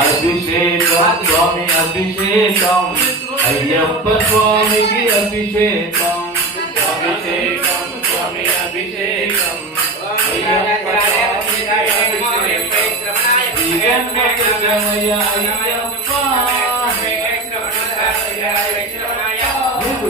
అభిషేకం స్వామి అభిషేకం అయ్యప్ప స్వామికి అభిషేకం అభిషేకం స్వామి అభిషేకం అయ్యప్ప స్వామికి అభిషేకం శ్రీగంగమయ్య అయ్యప్ప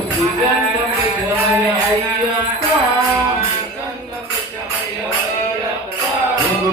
శ్రీగంగమయ్య అయ్యప్ప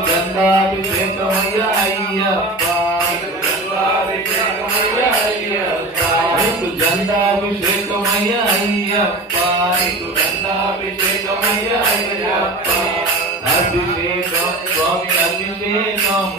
గంగాభిషేకమయ్య అయ్యప్ప గంగాభిషేకమయ్య అయ్యప్ప గంగాభిషేకమయ్య అయ్యప్ప అభిషేకం స్వామి అభిషేకం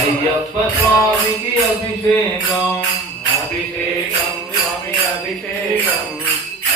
అయ్యప్ప స్వామికి అభిషేకం అభిషేకం స్వామి అభిషేకం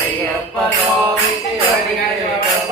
అయ్యప్ప స్వామికి అభిషేకం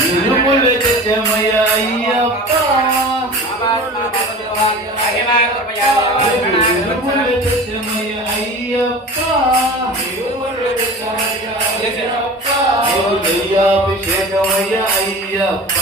తిరుమల తెచ్చమయ్య అయ్యప్ప తిరుమల తెచ్చమయ్య అయ్యప్ప దయ్యాభిషేకమయ్య అయ్యప్ప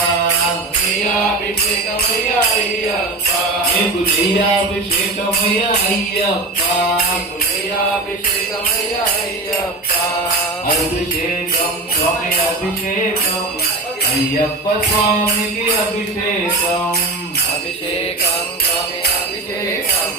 దయ్యాభిషేకమయ్య అయ్యప్ప నీకు దయ్యాభిషేకమయ్య అయ్యప్ప దయ్యాభిషేకమయ్య అయ్యప్ప అభిషేకం స్వామి అభిషేకం అయ్యప్ప స్వామికి అభిషేకం అభిషేకం స్వామి అభిషేకం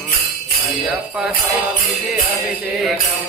అయ్యప్ప స్వామికి అభిషేకం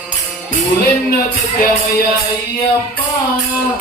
పూలెన్నో తెచ్చమయ్య అయ్యప్ప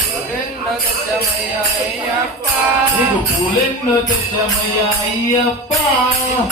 పూలెన్నో తెచ్చమయ్య అయ్యప్ప నీకు పూలెన్నో తెచ్చమయ్య అయ్యప్ప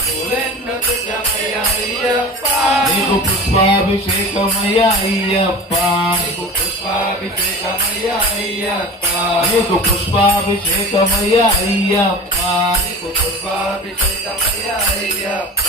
పూలెన్నో తెచ్చమయ్య అయ్యప్ప నీకు పుష్పాభిషేకమయ్య అయ్యప్ప నీకు పుష్పాభిషేకమయ్య అయ్యప్ప నీకు పుష్పాభిషేకమయ్య అయ్యప్ప నీకు పుష్పాభిషేకమయ్య అయ్యప్ప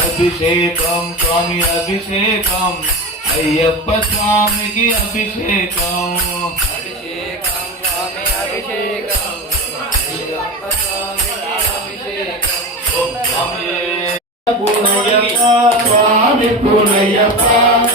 అభిషేకం స్వామి అభిషేకం అయ్యప్ప స్వామికి అభిషేకం అభిషేకం స్వామి అభిషేకం అయ్యప్ప స్వామికి అభిషేకం స్వామి పూనయ్యప్ప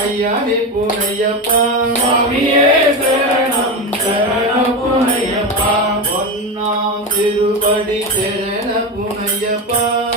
అయ్యాని పూనయ్యప్ప స్వామియే శరణం శరణ పూనయ్యప్ప పొన్నాం తిరుపడి శరణ పూనయ్యప్ప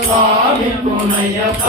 స్వామి పూనయ్యప్ప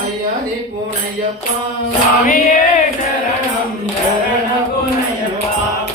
అయ్యాని పూనయ్యప్ప స్వామియే శరణం శరణ పూనయ్యప్ప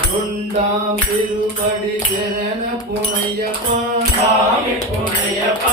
గుండాం తిరుపడి శరణ పూనయ్యప్ప స్వామి పూనయ్యప్ప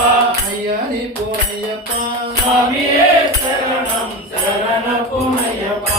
అయ్యాని పూనయ్యప్ప స్వామియే శరణం శరణ పూనయ్యప్ప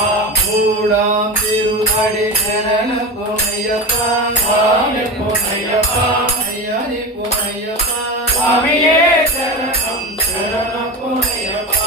మూడాం తిరుపడి శరణ పూనయ్యప్ప స్వామి పూనయ్యప్ప అయ్యాని పూనయ్యప్ప స్వామియే శరణం శరణ పూనయ్యప్ప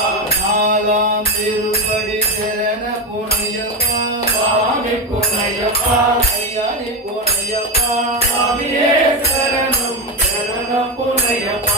నాలాం తిరుపడి శరణ పూనయ్యప్ప స్వామి పూనయ్యప్ప అయ్యాని పూనయ్యప్ప స్వామియే శరణం శరణ పూనయ్యప్ప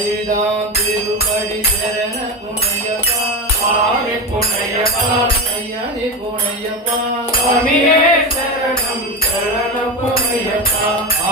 ఐదాం తిరుపడి శరణ పూనయ్యప్ప స్వామి పూనయ్యప్ప అయ్యాని పూనయ్యప్ప స్వామియే శరణం శరణ పూనయ్యప్ప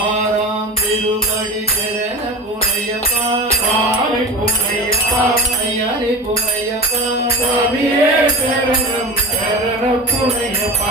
ఆరాం తిరుపడి శరణ పూనయ్యప్ప స్వామి పూనయ్యప్ప అయ్యాని పూనయ్యప్ప స్వామియే శరణం శరణ పూనయ్యప్ప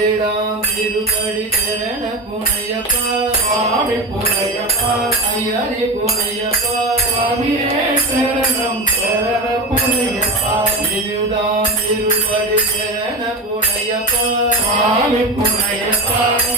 ఏడాం తిరుపడి శరణ పూనయ్యప్ప స్వామి పూనయ్యప్ప అయ్యాని పూనయ్యప్ప స్వామియే శరణం శరణ పూనయ్యప్ప ఎనిమిదాం తిరుపడి శరణ పూనయ్యప్ప స్వామి పూనయ్యప్ప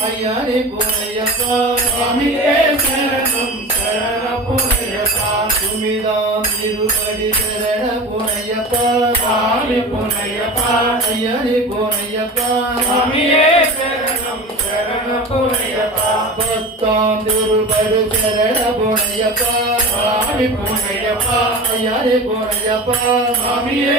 అయ్యాని పూనయ్యప్ప స్వామియే శరణం శరణ పూనయ్యప్ప తొమ్మిదాం తిరుపడి శరణ పూనయ్యప్ప స్వామి పూనయ్యప్ప అయ్యాని పూనయ్యప్ప స్వామియే శరణం శరణ పూనయ్యప్ప పత్తాం తిరుపడి శరణ పూనయ్యప్ప స్వామి పూనయ్యప్ప అయ్యాని పూనయ్యప్ప స్వామియే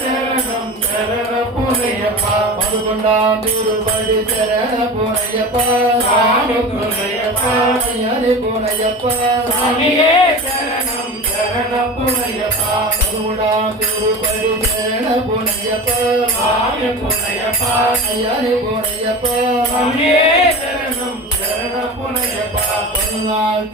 శరణం శరణ పూనయ్యప్ప పదకొండాం తిరుపడి శరణ పూనయ్యప్ప స్వామి పూనయ్యప్ప అయ్యాని పూనయ్యప్ప స్వామియే శరణం శరణ పూనయ్యప్ప పదమూడాం తిరుపడి శరణ పూనయ్యప్ప స్వామి పూనయ్యప్ప అయ్యాని పూనయ్యప్ప స్వామియే శరణం శరణ పూనయ్యప్ప పద్నాలుగు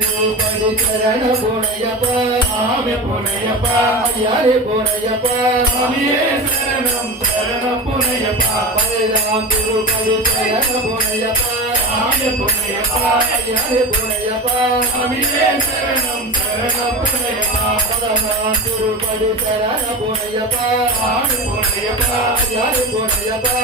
తిరుపడి శరణ పూనయ్యప్ప స్వామి పూనయ్యప్ప అయ్యాని పూనయ్యప్ప స్వామియే శరణం శరణ పూనయ్యప్ప పదిహేడాం తిరుపడి శరణ పూనయ్యప్ప சாமி பொன்னையப்பா ஐயாவே பொன்னையப்பா சாமியே சரணம் சரணம் பொன்னையப்பா பதனாம் திருப்படி சரண பொன்னையப்பா சாமி பொன்னையப்பா ஐயாவே பொன்னையப்பா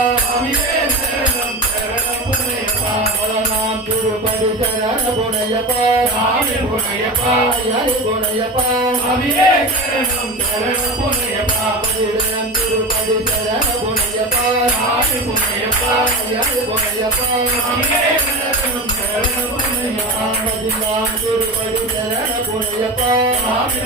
சாமியே சரணம் சரணம் பொன்னையப்பா பதனாம் திருப்படி சரண பொன்னையப்பா சாமி பொன்னையப்பா ஐயாவே பொன்னையப்பா சாமியே சரணம் சரணம் பொன்னையப்பா பதினெட்டாம் திருப்படி சரண பொன்னையப்பா சாமி பொன்னையப்பா ஐயாவே பொன்னையப்பா சாமியே சரணம் சரணம் பொன்னையப்பா பதினாம் திருப்படி சரண பொன்னையப்பா சாமி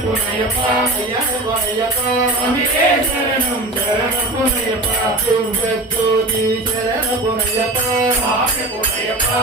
பொன்னையப்பா ஐயாவே பொன்னையப்பா சாமியே சரணம் சரணம் பொன்னையப்பா ஜோதி சரண பொன்னையப்பா சாமி பொன்னையப்பா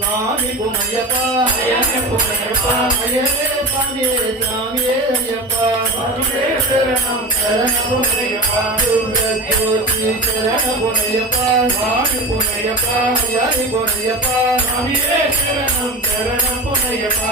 சாமி பொன்னையப்பா ஐயாவே பொன்னையப்பா ஐயாவே சாமியே சாமியே ஐயப்பா சாமியே சரணம் சரணம் பொன்னையப்பா ஜோதி சரண பொன்னையப்பா சாமி பொன்னையப்பா ஐயாவே பொன்னையப்பா சாமியே சரணம் சரணம் பொன்னையப்பா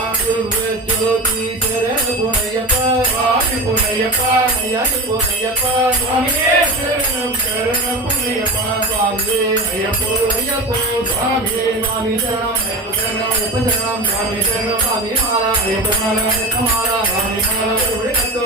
ஜோதி சரண பொன்னையப்பா சாமி பொன்னையப்பா ஐயாவே பொன்னையப்பா சாமியே சரணம் சரணம் பொன்னையப்பா சாமியே ஐயப்போ ஐயப்போ சாமியே சாமி சரணம் ஐயப்ப சரணம் சாமி சரணம் சாமி மாலா ஐயப்ப மாலா ஐயப்ப மாலா சாமி மாலா ஒரே கட்டோ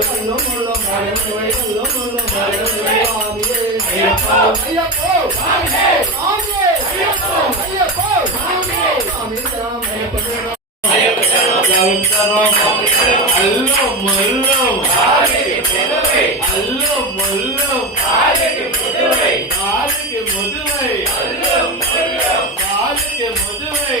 கல்லோ முள்ளோ மாலை கல்லோ முள்ளோ மாலை சாமியே ஐயப்போ ஐயப்போ சாமியே சாமியே ஐயப்போ ஐயப்போ சாமியே சாமி சரணம் ஐயப்ப சரணம் ஐயப்ப சரணம் சாமி சரணம் அல்லோ மல்லோ ஆளுக்கு முதுவை அல்லோ மல்லோ ஆளுக்கு முதுவை ஆளுக்கு முதுவை அல்லோ மல்லோ ஆளுக்கு முதுவை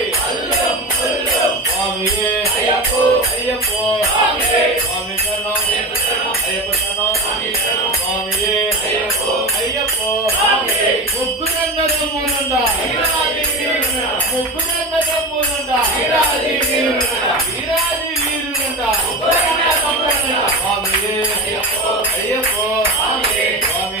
அல்லோ மல்லோ சாமியே ஐயப்போ ஐயப்போ சாமியே சாமி சரணம் ஐயப்ப சரணம் ஐயப்ப சரணம் சாமி சரணம் சாமியே ஐயப்போ ஐயப்போ சாமியே முக்குரன்னதம் மூலண்டா வீராதி வீருண்டா முக்குரன்னதம் மூலண்டா வீராதி வீருண்டா வீராதி வீருண்டா முக்குரன்னதம் மூலண்டா சாமியே ஐயப்போ ஐயப்போ சாமியே சாமி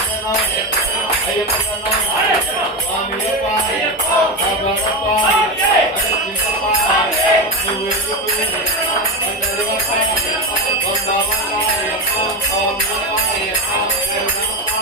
சரணம் ஐயப்ப சரணம் ஐயப்ப சரணம் சாமியே ஐயப்போ பாபா சாமியே அரிசிப்பா சாமியே சுவே சுவே வந்தரிவப்பா வந்தாவா ஐயப்போ சாமியே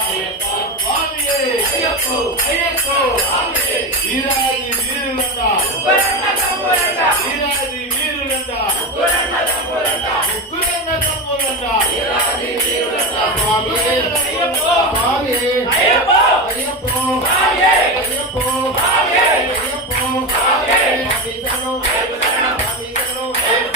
ஐயப்போ சாமியே ஐயப்போ ஐயப்போ சாமியே வீராதி வீருண்டா முக்குரன்னதம் மூலண்டா வீராதி வீருண்டா முக்குரன்னதம் மூலண்டா முக்குரன்னதம் மூலண்டா வீராதி வீருண்டா சாமியே ஐயப்போ சாமியே ஐயப்போ ஐயப்போ சாமியே ஐயப்போ சாமியே ஐயப்போ சாமியே சாமி சரணம் ஐயப்ப சரணம் சாமி சரணம் ஐயப்ப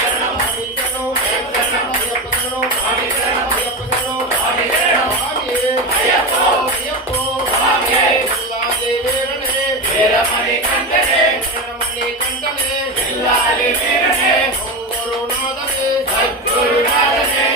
சரணம் சாமி சரணம் ஐயப்ப சரணம் ஐயப்ப சரணம் சாமி சரணம் ஐயப்ப சரணம் சாமி சரணம் சாமியே ஐயப்போ ஐயப்போ சாமியே எல்லாலே வீரனே வீரமணி கண்டனே வீரமணி கண்டனே எல்லாலே வீரனே குருநாதனே சத்குருநாதனே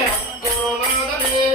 குருநாதனே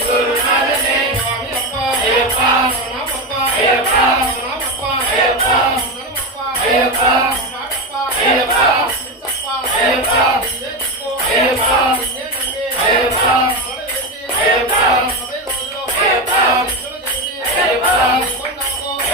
குருநாதனே சாமி அப்பா ஐயப்பா சரணமப்பா ஐயப்பா சரணமப்பா ஐயப்பா சரணமப்பா ஐயப்பா சரணமப்பா ஐயப்பா சித்தப்பா ஐயப்பா சித்தப்பா ஐயப்பா ஐயப்பா ஐயப்பா ஐயப்பா ஐயப்பா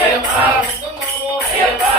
ஐயப்பா ஐயப்பா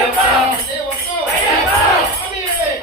ஐயப்பா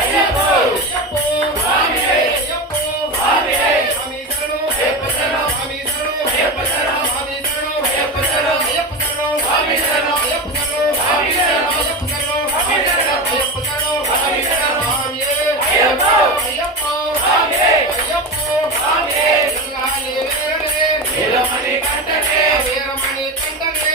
ஐயப்போ ஐயப்போ சாமியே ஐயப்போ சாமியே சாமி சரணம் ஐயப்ப சரணம் சாமி சரணம் ஐயப்ப சரணம் சாமி சரணம் ஐயப்ப சரணம் ஐயப்ப சரணம் சாமி சரணம் ஐயப்ப சரணம் சாமி சரணம் ஐயப்ப சரணம் சாமி சரணம் ஐயப்ப சரணம் சாமி சரணம் சாமியே ஐயப்போ ஐயப்போ சாமியே ஐயப்போ சாமியே எல்லாலே வீரனே வீரமணி கண்டனே வீரமணி கண்டனே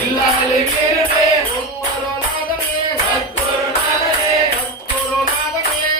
எல்லாலே வீரனே குருநாதனே சத்குருநாதனே சத்குருநாதனே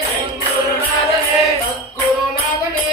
குருநாதனே சத்குருநாதனே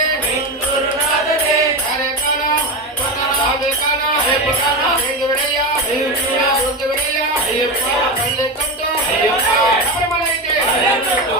குருநாதனே ஹரே கனா சாமி கனா ஐயப்ப கனா தேங்கவிடையா தேங்கவிடையா தேங்கவிடையா ஐயப்பா கல்லை கண்டோ ஐயப்பா சபரிமலைக்கு கண்டோ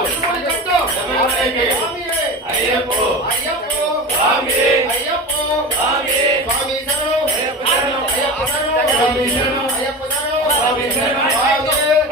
சபரிமலைக்கு சாமியே ஐயப்போ ஐயப்போ சாமியே ஐயப்போ சாமியே சாமி சரணம் ஐயப்ப சரணம் ஐயப்ப சரணம் சாமி சரணம் ஐயப்ப சரணம் சாமி சரணம்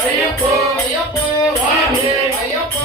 ஐயப்போ ஐயப்போ சாமியே ஐயப்போ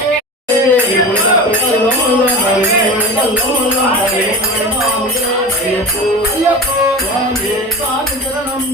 ஐயப்போ சாமி சாமி சரணம்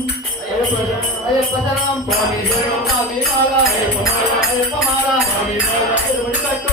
ஐயப்ப சரணம் சாமி சரணம் சாமி மாலா ஐயப்ப மாலா ஐயப்ப மாலா சாமி மாலா திருவடி கட்டு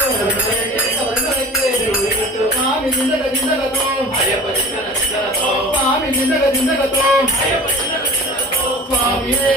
சாமி ஜிந்தக ஜிந்தகத்தோ ஐயப்ப ஜிந்தக ஜிந்தகத்தோ சாமி ஜிந்தக ஜிந்தகத்தோ ஐயப்ப ஜிந்தக ஜிந்தகத்தோ சாமியே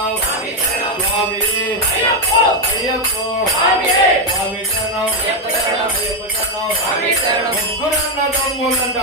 శరణం స్వామి అయ్యప్పో స్వామి శరణం ముగ్గురన్న తమ్ములంట